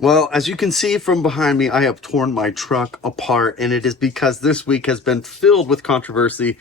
Well, as you can see from behind me, I have torn my truck apart, and it is because this week has been filled with controversy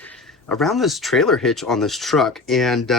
around this trailer hitch on this truck. And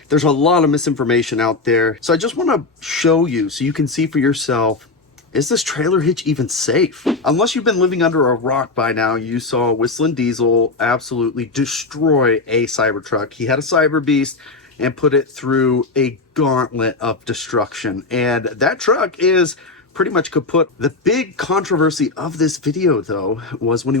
there's a lot of misinformation out there. So I just want to show you so you can see for yourself, is this trailer hitch even safe? Unless you've been living under a rock by now, you saw WhistlinDiesel absolutely destroy a Cybertruck. He had a Cyber Beast and put it through a gauntlet of destruction. And that truck is pretty much kaput. The big controversy of this video, though, was when he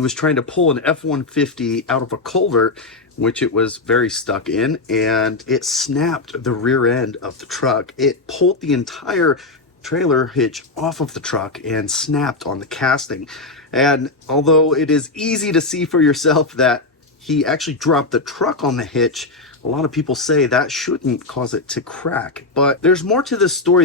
was trying to pull an F-150 out of a culvert, which it was very stuck in, and it snapped the rear end of the truck. It pulled the entire trailer hitch off of the truck and snapped on the casting. And although it is easy to see for yourself that he actually dropped the truck on the hitch, a lot of people say that shouldn't cause it to crack. But there's more to this story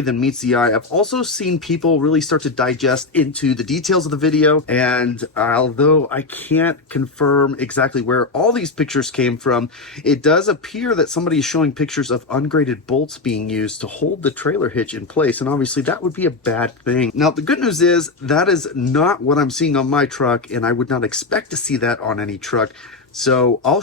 than meets the eye. I've also seen people really start to digest into the details of the video, and although I can't confirm exactly where all these pictures came from, it does appear that somebody is showing pictures of ungraded bolts being used to hold the trailer hitch in place, and obviously that would be a bad thing. Now, the good news is that is not what I'm seeing on my truck, and I would not expect to see that on any truck. So I'll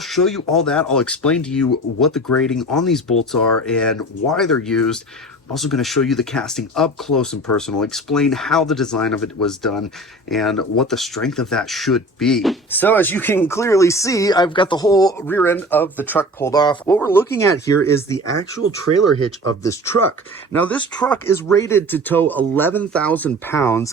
show you all that. I'll explain to you what the grading on these bolts are and why they're used. I'm also going to show you the casting up close and personal, explain how the design of it was done and what the strength of that should be. So as you can clearly see, I've got the whole rear end of the truck pulled off. What we're looking at here is the actual trailer hitch of this truck. Now, this truck is rated to tow 11,000 pounds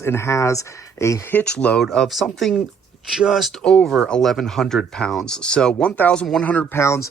and has a hitch load of something just over 1,100 pounds. So 1,100 pounds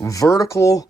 vertical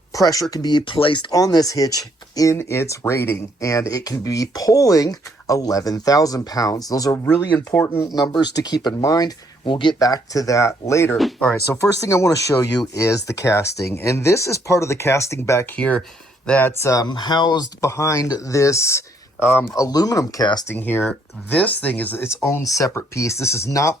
pressure can be placed on this hitch in its rating, and it can be pulling 11,000 pounds. Those are really important numbers to keep in mind. We'll get back to that later. All right, so first thing I want to show you is the casting, and this is part of the casting back here that's housed behind this aluminum casting here. This thing is its own separate piece. This is not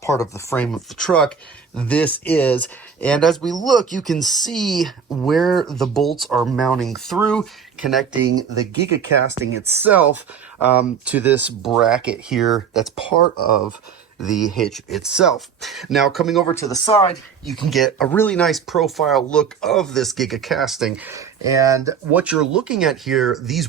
part of the frame of the truck. This is. And as we look, you can see where the bolts are mounting through, connecting the Giga casting itself to this bracket here that's part of the hitch itself. Now, coming over to the side, you can get a really nice profile look of this Giga casting. And what you're looking at here, these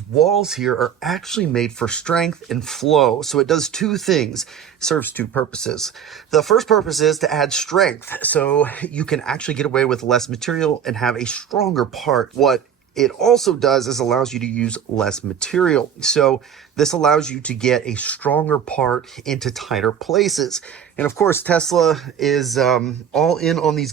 walls here are actually made for strength and flow. So it does two things, serves two purposes. The first purpose is to add strength, so you can actually get away with less material and have a stronger part. What it also does is allows you to use less material. So this allows you to get a stronger part into tighter places. And of course, Tesla is all in on these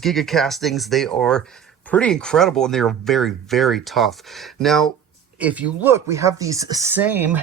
Giga castings. They are pretty incredible, and they are very, very tough. Now, if you look, we have these same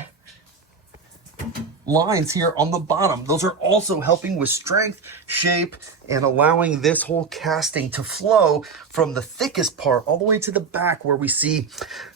lines here on the bottom. Those are also helping with strength, shape, and allowing this whole casting to flow from the thickest part all the way to the back, where we see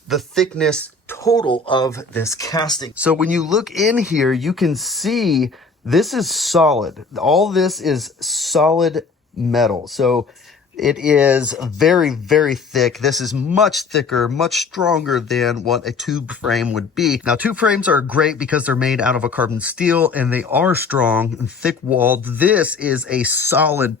the thickness total of this casting. So when you look in here, you can see this is solid. All this is solid metal. So it is very, very thick. This is much thicker, much stronger than what a tube frame would be. Now, tube frames are great because they're made out of a carbon steel and they are strong and thick-walled. This is a solid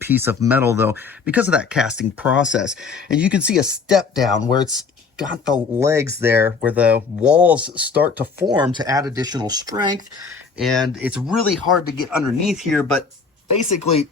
piece of metal, though, because of that casting process. And you can see a step down where it's got the legs there, where the walls start to form to add additional strength. And it's really hard to get underneath here, but basically,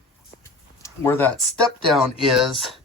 where that step down is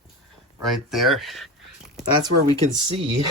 right there, that's where we can see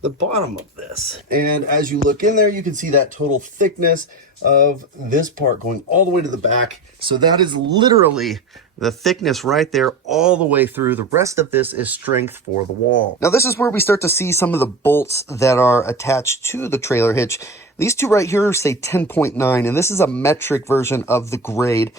the bottom of this. And as you look in there, you can see that total thickness of this part going all the way to the back. So that is literally the thickness right there all the way through. The rest of this is strength for the wall. Now, this is where we start to see some of the bolts that are attached to the trailer hitch. These two right here say 10.9, and this is a metric version of the grade.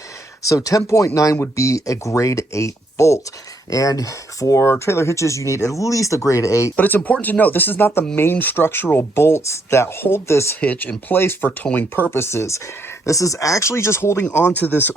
So 10.9 would be a grade 8 bolt. And for trailer hitches, you need at least a grade 8. But it's important to note, this is not the main structural bolts that hold this hitch in place for towing purposes. This is actually just holding onto this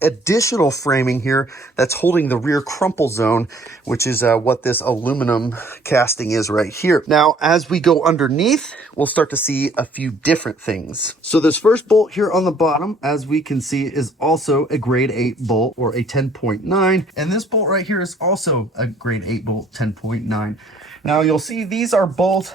additional framing here that's holding the rear crumple zone, which is what this aluminum casting is right here. Now, as we go underneath, we'll start to see a few different things. So this first bolt here on the bottom, as we can see, is also a grade 8 bolt, or a 10.9. And this bolt right here is also a grade 8 bolt, 10.9. Now you'll see these are both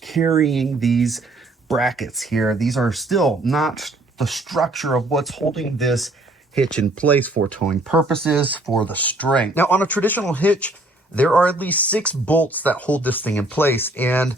carrying these brackets here. These are still not the structure of what's holding this hitch in place for towing purposes, for the strength. Now, on a traditional hitch, there are at least 6 bolts that hold this thing in place, and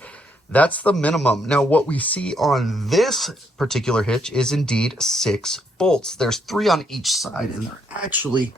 that's the minimum. Now, what we see on this particular hitch is indeed 6 bolts. There's 3 on each side, and they're actually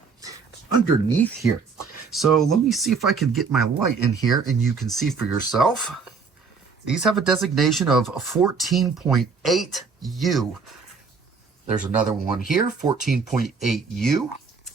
underneath here. So let me see if I can get my light in here and you can see for yourself. These have a designation of 14.8U. There's another one here, 14.8U.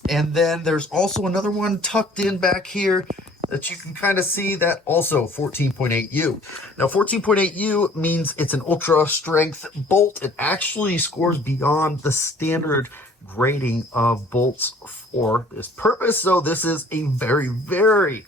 And then there's also another one tucked in back here that you can kind of see, that also 14.8U. Now 14.8U means it's an ultra strength bolt. It actually scores beyond the standard grading of bolts for this purpose. So this is a very, very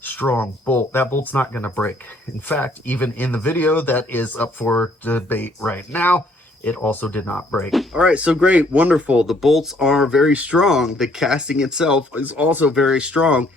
strong bolt. That bolt's not going to break. In fact, even in the video that is up for debate right now, it also did not break. All right, so great, wonderful. The bolts are very strong. The casting itself is also very strong.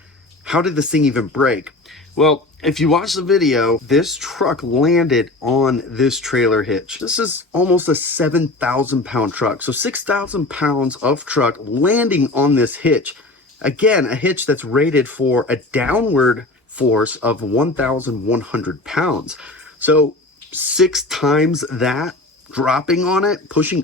How did this thing even break? Well, if you watch the video, this truck landed on this trailer hitch. This is almost a 7,000 pound truck. So 6,000 pounds of truck landing on this hitch. Again, a hitch that's rated for a downward force of 1,100 pounds. So 6 times that dropping on it, pushing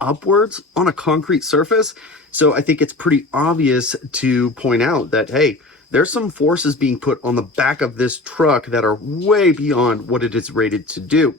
upwards on a concrete surface. So I think it's pretty obvious to point out that, hey, there's some forces being put on the back of this truck that are way beyond what it is rated to do.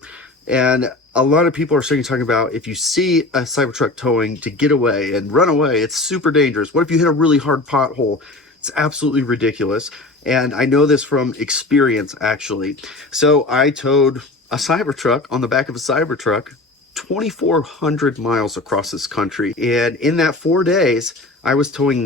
And a lot of people are starting to talk about, if you see a Cybertruck towing, to get away and run away. It's super dangerous. What if you hit a really hard pothole? It's absolutely ridiculous. And I know this from experience, actually. So I towed a Cybertruck on the back of a Cybertruck 2,400 miles across this country. And in that 4 days, I was towing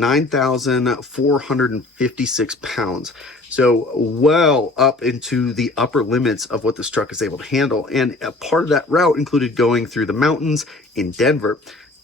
9,456 pounds. So well up into the upper limits of what this truck is able to handle. And a part of that route included going through the mountains in Denver.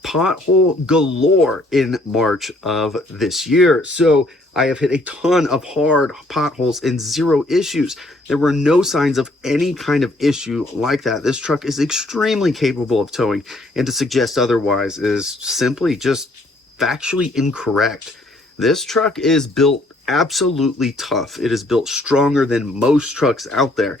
Pothole galore in March of this year. So I have hit a ton of hard potholes and 0 issues. There were no signs of any kind of issue like that. This truck is extremely capable of towing, and to suggest otherwise is simply just factually incorrect. This truck is built absolutely tough. It is built stronger than most trucks out there.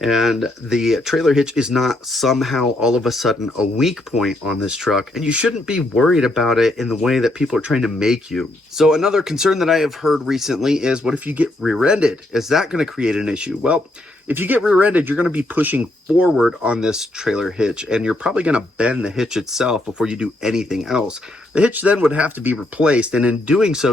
And the trailer hitch is not somehow all of a sudden a weak point on this truck. And you shouldn't be worried about it in the way that people are trying to make you. So another concern that I have heard recently is, what if you get rear-ended? Is that going to create an issue? Well, if you get rear-ended, you're going to be pushing forward on this trailer hitch, and you're probably going to bend the hitch itself before you do anything else. The hitch then would have to be replaced, and in doing so,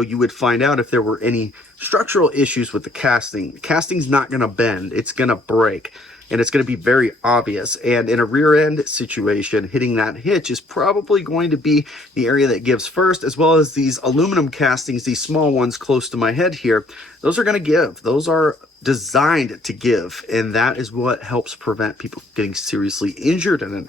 you would find out if there were any structural issues with the casting. The casting's not going to bend. It's going to break, and it's going to be very obvious. And in a rear-end situation, hitting that hitch is probably going to be the area that gives first, as well as these aluminum castings, these small ones close to my head here. Those are going to give. Those are designed to give, and that is what helps prevent people getting seriously injured in an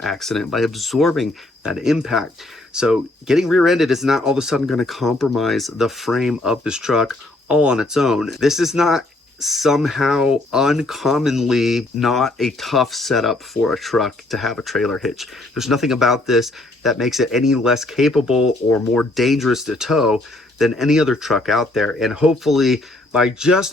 accident, by absorbing that impact. So getting rear-ended is not all of a sudden going to compromise the frame of this truck all on its own. This is not somehow uncommonly not a tough setup for a truck to have a trailer hitch. There's nothing about this that makes it any less capable or more dangerous to tow than any other truck out there. And hopefully, by just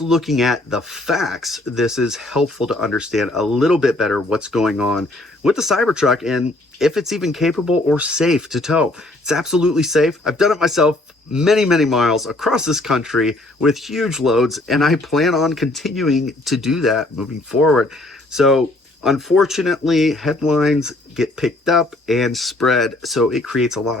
looking at the facts, this is helpful to understand a little bit better what's going on with the Cybertruck and if it's even capable or safe to tow. It's absolutely safe. I've done it myself many, many miles across this country with huge loads, and I plan on continuing to do that moving forward. So unfortunately, headlines get picked up and spread, so it creates a lot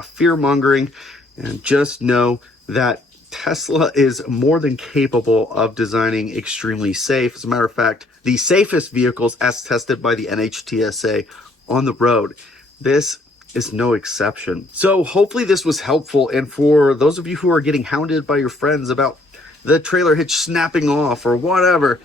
of fear mongering. And just know that Tesla is more than capable of designing extremely safe. As a matter of fact, the safest vehicles as tested by the NHTSA on the road. This is no exception. So hopefully this was helpful, and for those of you who are getting hounded by your friends about the trailer hitch snapping off or whatever,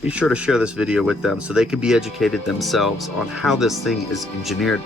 be sure to share this video with them so they can be educated themselves on how this thing is engineered.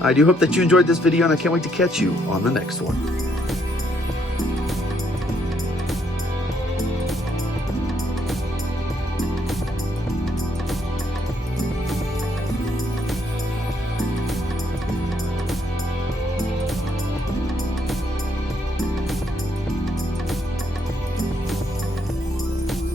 I do hope that you enjoyed this video, and I can't wait to catch you on the next one.